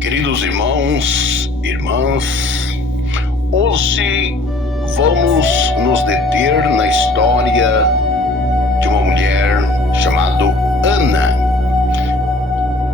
Queridos irmãos, irmãs, hoje vamos nos deter na história de uma mulher chamada Ana.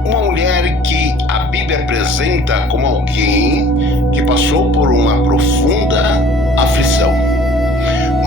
Uma mulher que a Bíblia apresenta como alguém que passou por uma profunda aflição,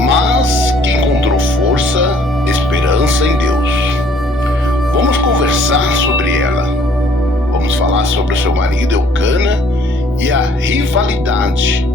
mas que encontrou força, esperança em Deus. Vamos conversar sobre ela. Vamos falar sobre o seu marido Elcana e a rivalidade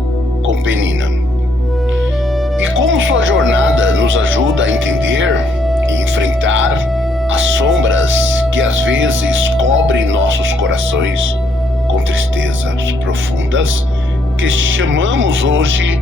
com Penina. E como sua jornada nos ajuda a entender e enfrentar as sombras que às vezes cobrem nossos corações com tristezas profundas, que chamamos hoje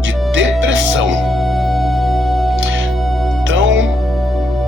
de depressão. Então,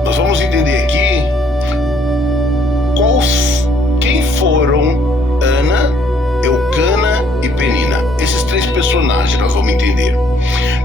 nós vamos entender aqui quem foram Ana, Elcana e Penina. Esses três personagens nós vamos entender.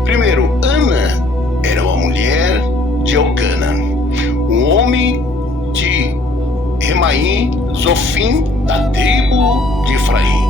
Primeiro, Ana era uma mulher de Elcana, um homem de Remaim, Zofim, da tribo de Efraim.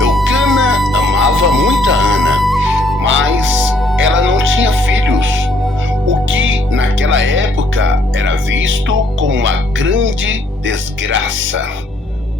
Elcana amava muito a Ana, mas ela não tinha filhos, o que naquela época era visto como uma grande desgraça.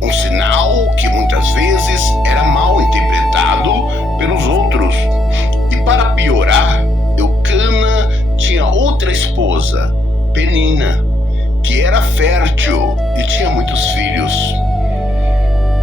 Um sinal que muitas vezes era mal interpretado pelos outros. E para piorar, Elcana tinha outra esposa, Penina, que era fértil e tinha muitos filhos.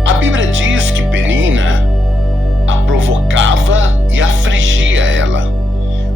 A Bíblia diz que Penina a provocava e afligia ela,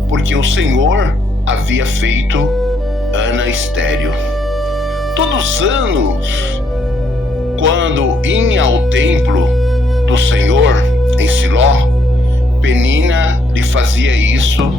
porque o Senhor havia feito Ana estéril. Todos os anos, quando ia ao templo do Senhor em Siló, Penina lhe fazia isso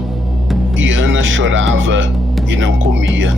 e Ana chorava e não comia.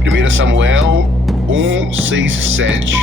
1 Samuel 1, 6 e 7.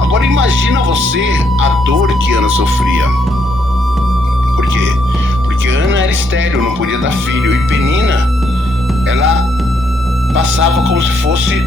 Agora imagina você a dor que Ana sofria. Por quê? Porque Ana era estéril, não podia dar filho, e Penina, ela passava como se fosse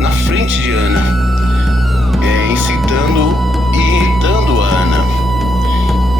na frente de Ana, incitando e irritando a Ana.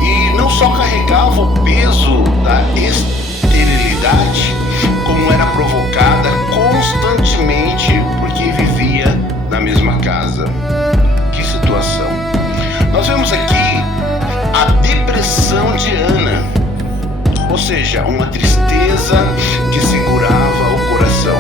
E não só carregava o peso da esterilidade, como era provocada constantemente porque vivia na mesma casa. Que situação! Nós vemos aqui a depressão de Ana, ou seja, uma tristeza que segurava o coração.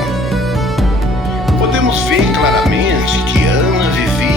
Podemos ver claramente que Ana vivia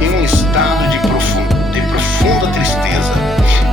em um estado de profunda tristeza.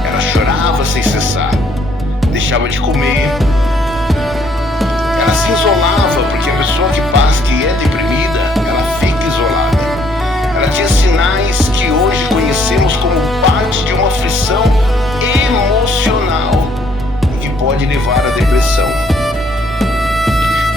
Ela chorava sem cessar, deixava de comer. Ela se isolava, porque a pessoa que é deprimida, ela fica isolada. Ela tinha sinais que hoje conhecemos como parte de uma aflição emocional, que pode levar à depressão.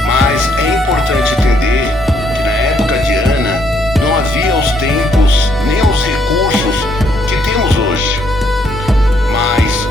Mas é importante entender que na época de Ana não havia os tempos nem os recursos que temos hoje, mas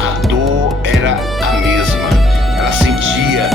a dor era a mesma. Ela sentia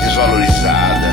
desvalorizada,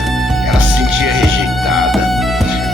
ela sentia rejeitada,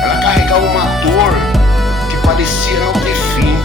ela carregava uma dor que parecia não ter fim.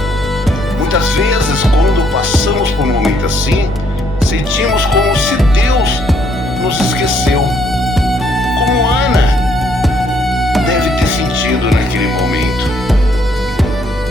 Muitas vezes, quando passamos por um momento assim, sentimos como se Deus nos esqueceu, como Ana deve ter sentido naquele momento.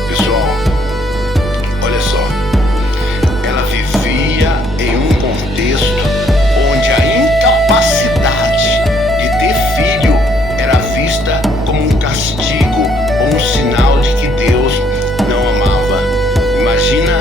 Pessoal, olha só, ela vivia em um contexto onde a incapacidade de ter filho era vista como um castigo ou um sinal de que Deus não amava. Imagina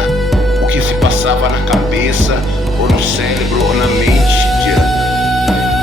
o que se passava na cabeça ou no cérebro ou na mente de Ana.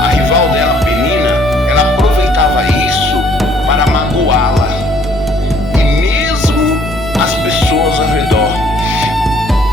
A rival dela, Penina, ela aproveitava isso para magoá-la. E mesmo as pessoas ao redor,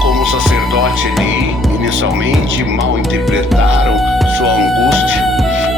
como o sacerdote ali, inicialmente mal interpretaram sua angústia,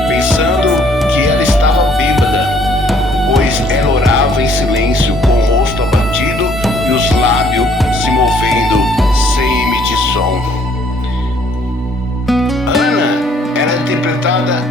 pensando que ela estava bêbada, pois ela orava em silêncio, com o rosto abatido e os lábios se movendo sem emitir som. Ana era interpretada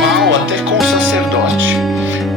mal até com o sacerdote.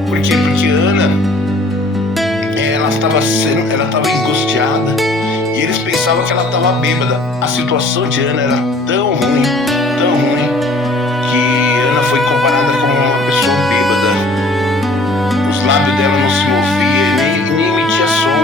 Por quê? Porque Ana, ela ela estava angustiada e eles pensavam que ela estava bêbada. A situação de Ana era tão ruim, que Ana foi comparada como uma pessoa bêbada. Os lábios dela não se moviam, nem emitia som,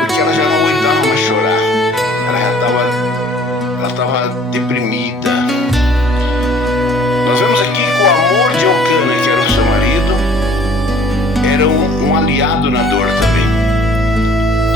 porque ela já não aguentava mais chorar. Ela estava deprimida. Nós vemos aqui que o amor de Elcana, que era o seu marido, era um aliado na dor também.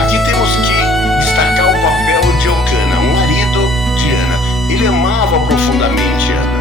Aqui temos que destacar o papel de Elcana, o marido de Ana. Ele amava profundamente Ana.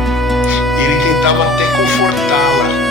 Ele tentava até confortá-la.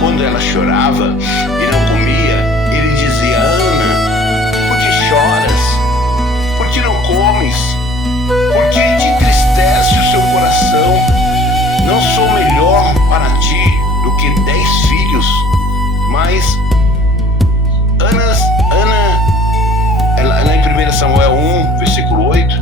Quando ela chorava e não comia, ele dizia: Ana, por que choras? Por que não comes? Por que te entristece o seu coração? Não sou melhor para ti do que 10 filhos, mas Ana, em 1 Samuel 1, versículo 8,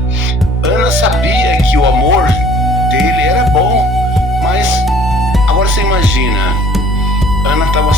Ana sabia que o amor dele era bom, mas agora você imagina, Ana estava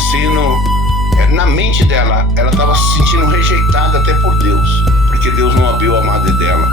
na mente dela, ela estava se sentindo rejeitada até por Deus, porque Deus não abriu a madre dela.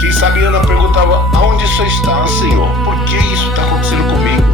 Quem sabe Ana perguntava: aonde isso está, Senhor? Por que isso está acontecendo comigo?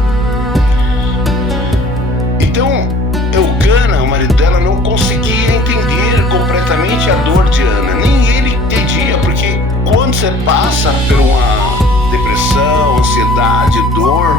Então, Elcana, o marido dela, não conseguia entender completamente a dor de Ana. Nem ele entendia, porque quando você passa por uma depressão, ansiedade, dor,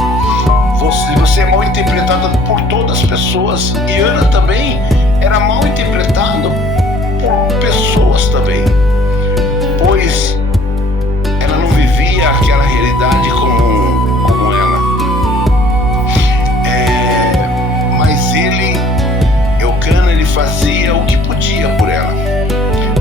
você é mal interpretado por todas as pessoas. E Ana também era mal interpretada por pessoas também, pois ela não vivia aquela realidade como ela. Mas Elcana, ele fazia o que podia por ela.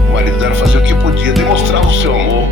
O marido dela fazia o que podia, demonstrava o seu amor,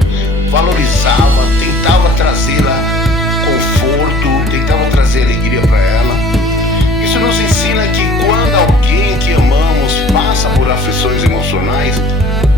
valorizava, tentava trazê-la conforto, tentava trazer alegria para ela. Isso nos ensina que quando alguém que amamos passa por aflições emocionais,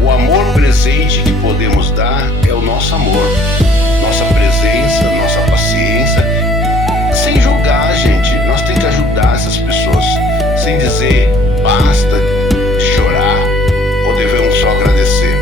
o amor presente que podemos dar é o nosso amor, nossa presença, nossa paciência, sem julgar, gente. Nós temos que ajudar essas pessoas, sem dizer basta de chorar ou devemos só agradecer.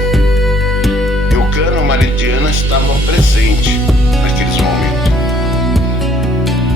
Elcana, o marido de Ana, estava presente naqueles momentos.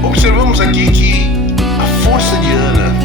Observamos aqui que a força de Ana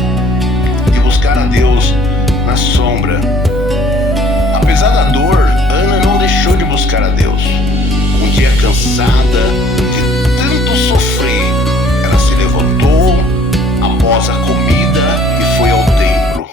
de buscar a Deus na sombra, apesar da dor, Ana não deixou de buscar a Deus. Um dia cansada de tanto sofrer, ela se levantou após a comida e foi ao templo.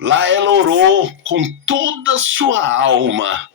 Lá ela orou com toda a sua alma,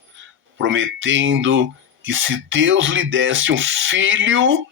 prometendo que se Deus lhe desse um filho,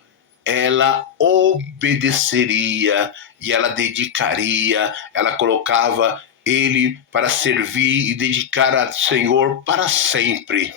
ela obedeceria e ela dedicaria, ela colocava ele para servir e dedicar ao Senhor para sempre.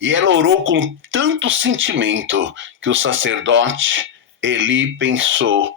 E ela orou com tanto sentimento que o sacerdote Eli pensou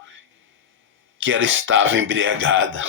que ela estava embriagada.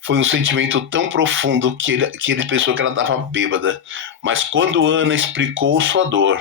Foi um sentimento tão profundo que ele pensou que ela estava bêbada. Mas quando Ana explicou sua dor: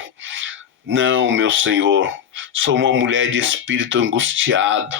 não, meu Senhor, sou uma mulher de espírito angustiado.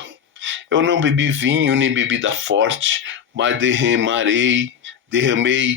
Eu não bebi vinho nem bebida forte, mas derramei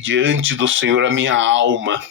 diante do Senhor a minha alma,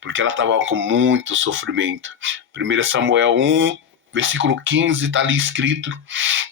porque ela estava com muito sofrimento. 1 Samuel 1, versículo 15, está ali escrito: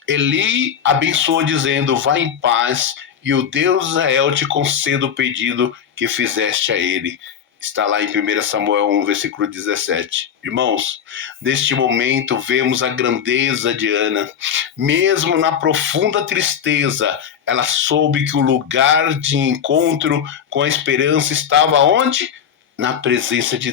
Eli abençoou dizendo: vá em paz, e o Deus de Israel te conceda o pedido que fizeste a ele. Está lá em 1 Samuel 1, versículo 17. Irmãos, neste momento vemos a grandeza de Ana. Mesmo na profunda tristeza, ela soube que o lugar de encontro com a esperança estava onde? Na presença de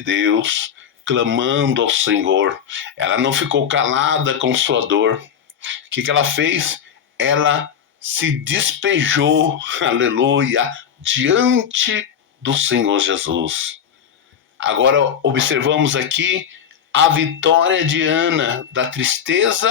Deus, clamando ao Senhor. Ela não ficou calada com sua dor. O que ela fez? Ela se despejou, aleluia, diante do Senhor Jesus. Agora observamos aqui a vitória de Ana, da tristeza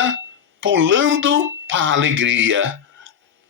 pulando para a alegria.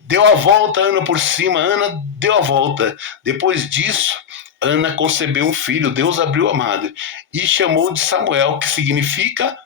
Deu a volta Ana por cima, Ana deu a volta. Depois disso, Ana concebeu um filho, Deus abriu a madre e chamou de Samuel, que significa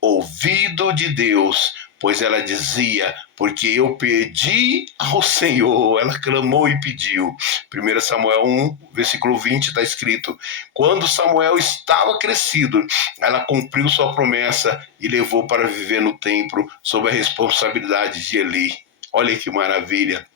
ouvido de Deus, pois ela dizia, porque eu pedi ao Senhor, ela clamou e pediu. 1 Samuel 1, versículo 20 está escrito, quando Samuel estava crescido, ela cumpriu sua promessa e levou para viver no templo sob a responsabilidade de Eli. Olha que maravilha.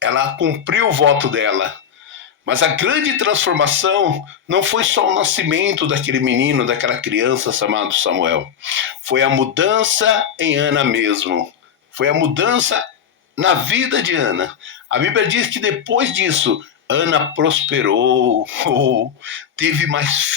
Ela cumpriu o voto dela. Mas a grande transformação não foi só o nascimento daquele menino, daquela criança chamado Samuel. Foi a mudança em Ana mesmo. Foi a mudança na vida de Ana. A Bíblia diz que depois disso, Ana prosperou, teve mais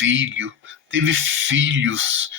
teve filhos,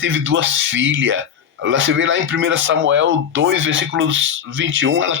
teve 2 filhas. Você vê lá em 1 Samuel 2, versículos 21, ela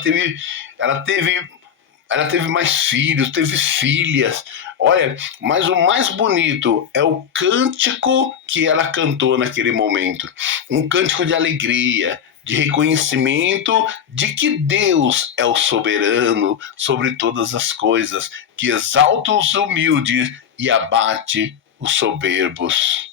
teve mais filhos, teve filhas. Olha, mas o mais bonito é o cântico que ela cantou naquele momento. Um cântico de alegria, de reconhecimento de que Deus é o soberano sobre todas as coisas, que exalta os humildes e abate os soberbos.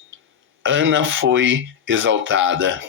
Ana foi exaltada.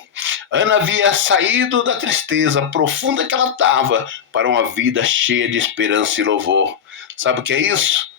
Ana havia saído da tristeza profunda que ela estava para uma vida cheia de esperança e louvor. Sabe o que é isso?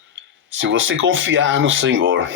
Se você confiar no Senhor,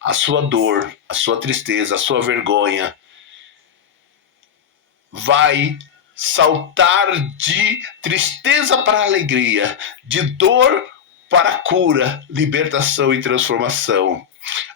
a sua dor, a sua tristeza, a sua vergonha vai saltar de tristeza para alegria, de dor para cura, libertação e transformação.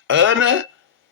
Ana,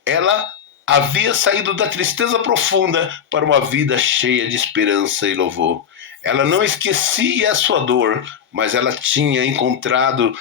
ela havia saído da tristeza profunda para uma vida cheia de esperança e louvor. Ela não esquecia a sua dor, mas ela tinha encontrado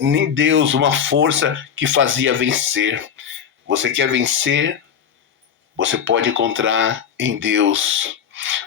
em Deus uma força que fazia vencer. Você quer vencer? Você pode encontrar em Deus.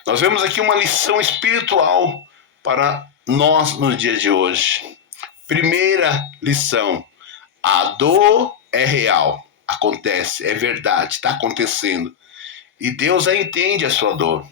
Nós vemos aqui uma lição espiritual para nós no dia de hoje. Primeira lição: a dor é real. Acontece, é verdade, está acontecendo. E Deus a entende a sua dor.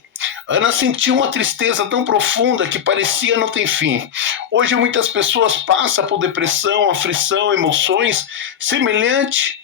Ana sentiu uma tristeza tão profunda que parecia não ter fim. Hoje muitas pessoas passam por depressão, aflição, emoções semelhantes.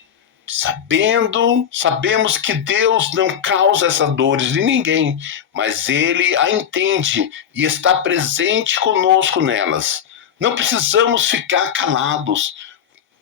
Sabemos que Deus não causa essas dores em ninguém, mas Ele a entende e está presente conosco nelas. Não precisamos ficar calados.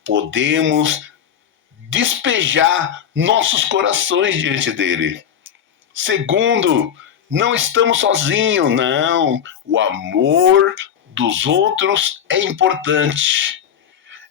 Podemos despejar nossos corações diante dele. Segundo, não estamos sozinhos, não. O amor dos outros é importante.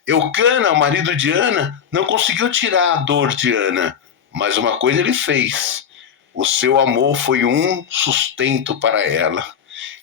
Eucana, o marido de Ana, não conseguiu tirar a dor de Ana, mas uma coisa ele fez. O seu amor foi um sustento para ela.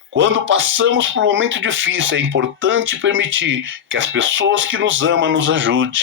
Quando passamos por um momento difícil, é importante permitir que as pessoas que nos amam nos ajudem.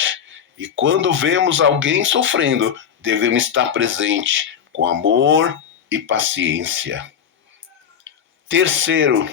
E quando vemos alguém sofrendo, devemos estar presente com amor e paciência. Terceiro,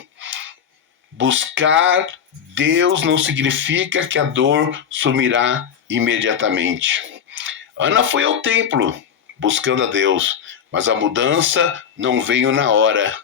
buscar Deus não significa que a dor sumirá imediatamente. Ana foi ao templo buscando a Deus, mas a mudança não veio na hora.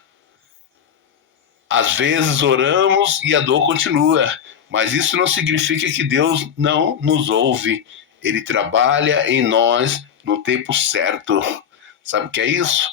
Às vezes oramos e a dor continua, mas isso não significa que Deus não nos ouve. Ele trabalha em nós no tempo certo. Sabe o que é isso?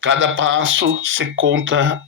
Cada passo se conta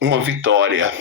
uma vitória.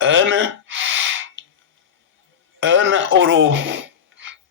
Ana orou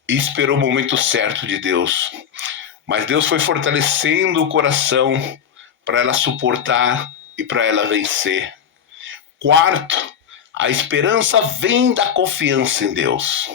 e esperou o momento certo de Deus. Mas Deus foi fortalecendo o coração para ela suportar e para ela vencer. Quarto, a esperança vem da confiança em Deus.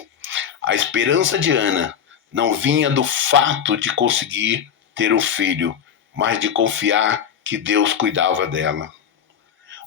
A esperança de Ana não vinha do fato de conseguir ter um filho, mas de confiar que Deus cuidava dela.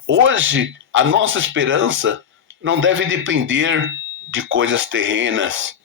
Hoje, a nossa esperança não deve depender de coisas terrenas,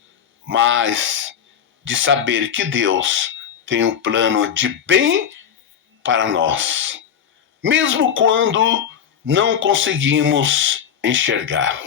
mas de saber que Deus tem um plano de bem para nós, mesmo quando não conseguimos enxergar.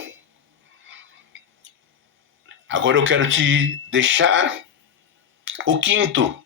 Agora eu quero te deixar o quinto,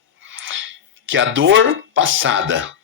que a dor passada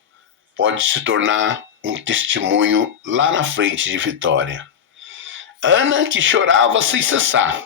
pode se tornar um testemunho lá na frente de vitória. Ana que chorava sem cessar,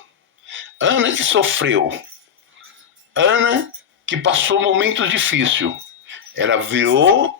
Ana que sofreu, Ana que passou momentos difíceis Ela virou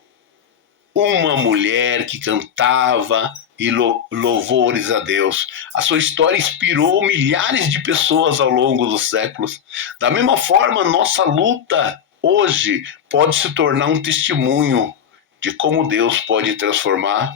uma mulher que cantava e louvores a Deus. A sua história inspirou milhares de pessoas ao longo dos séculos. Da mesma forma, nossa luta hoje pode se tornar um testemunho de como Deus pode transformar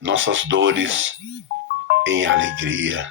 nossas dores em alegria.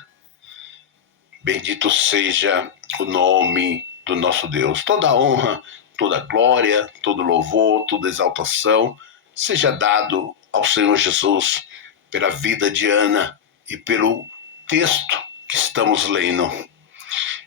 Bendito seja o nome do nosso Deus. Toda honra, toda glória, todo louvor, toda exaltação seja dado ao Senhor Jesus pela vida de Ana e pelo texto que estamos lendo.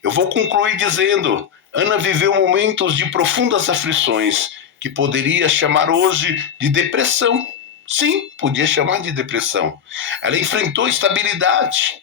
Eu vou concluir dizendo: Ana viveu momentos de profundas aflições que poderia chamar hoje de depressão. Sim, podia chamar de depressão. Ela enfrentou instabilidade,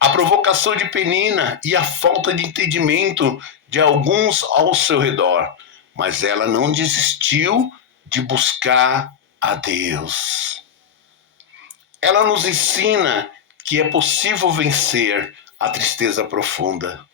a provocação de Penina e a falta de entendimento de alguns ao seu redor. Mas ela não desistiu de buscar a Deus. Ela nos ensina que é possível vencer a tristeza profunda.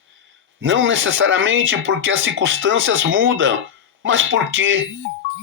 Não necessariamente porque as circunstâncias mudam, mas porque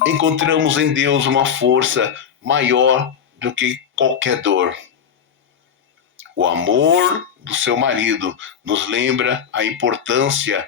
encontramos em Deus uma força maior do que qualquer dor. O amor do seu marido nos lembra a importância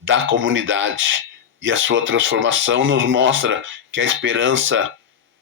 da comunidade e a sua transformação nos mostra que a esperança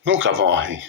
nunca morre.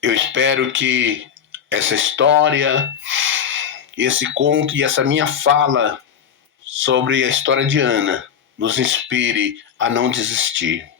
Eu espero que essa história, esse conto e essa minha fala sobre a história de Ana nos inspire a não desistir,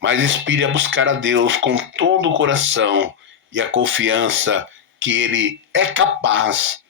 mas inspire a buscar a Deus com todo o coração e a confiança que Ele é capaz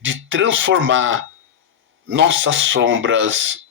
de transformar nossas sombras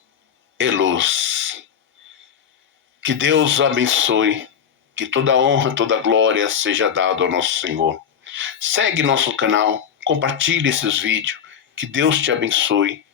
em luz. Que Deus abençoe, que toda honra, toda glória seja dada ao nosso Senhor. Segue nosso canal, compartilhe esses vídeos, que Deus te abençoe.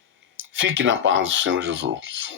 Fique na paz do Senhor Jesus.